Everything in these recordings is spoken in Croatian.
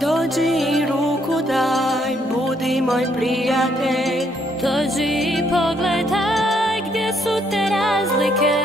Dođi i ruku daj, budi moj prijatelj. Dođi i pogledaj gdje su te razlike.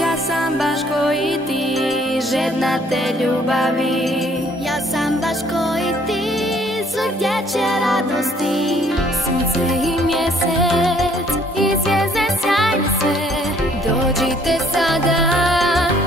Ja sam baš koji ti, žedna te ljubavi. Ja sam baš koji ti, svugdje će radosti. Sunce i mjesec i zvijezde sjajne sve. Dođite sada,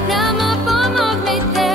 nama pomognite.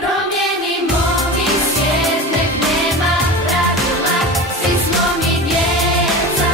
Promijenimo mi svijet, nek nema pravila. Svi smo mi djeca,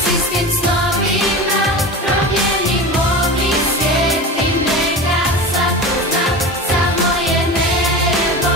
s istim snovima. Promijenimo mi svijet i neka svako zna. Samo je nebo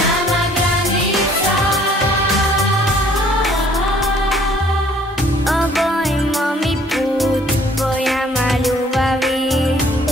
nama granica. Obojimo mi put bojama ljubavi.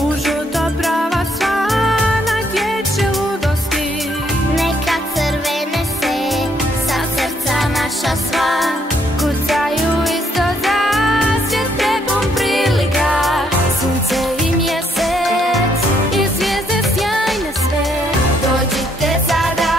U žuto prava sva nadječe ludosti. Neka crvene se sa srca naša sva. Kucaju isto za svijet prepun prilika. Sunce i mjesec i zvijezde sjajne sve. Dođite sada,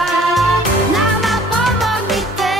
nama pomognite.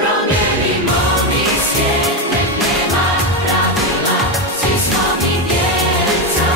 Promijenimo mi svijet, nek nema pravila. Svi smo mi djeca,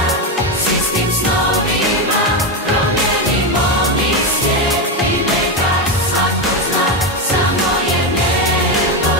s istim snovima. Promijenimo mi svijet i neka svako zna. Samo je nebo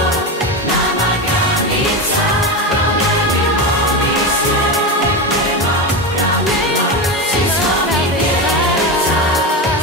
nama granica. Promijenimo mi svijet, nek nema pravila. Svi smo mi djeca,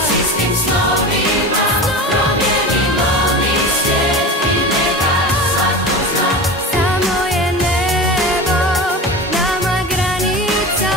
s istim snovima. Promijenimo mi svijet i neka svako zna. Samo je nebo nama granica.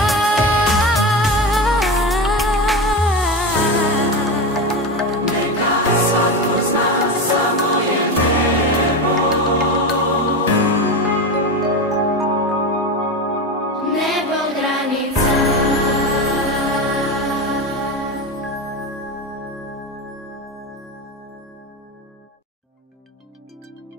Nebo granica.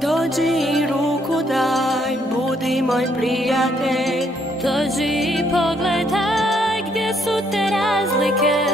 Dođi i ruku daj, budi moj prijatelj. Dođi i pogledaj gdje su te razlike.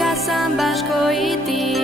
Ja sam baš koji ti,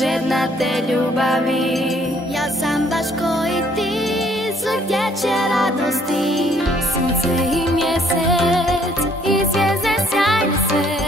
žedna te ljubavi. Ja sam baš koji ti, svugdje će radosti. Sunce i mjesec i zvijezde sjajne sve.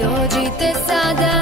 Dođite sada,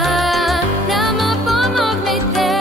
nama pomognite.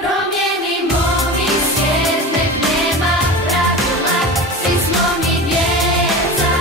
Promijenimo mi svijet, nek nema pravila. Svi smo mi djeca,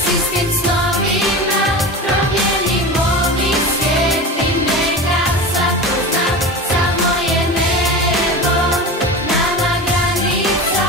s istim snovima. Promijenimo mi svijet i neka svako zna. Samo je nebo nama granica.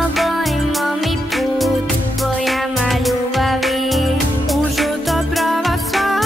Obojimo mi put bojama ljubavi. U žuto prava sva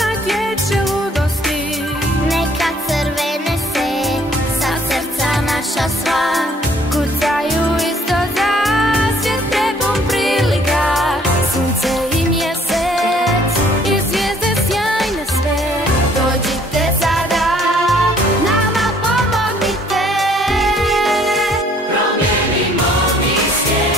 nadječe ludosti. Neka crvene se sa srca naša sva.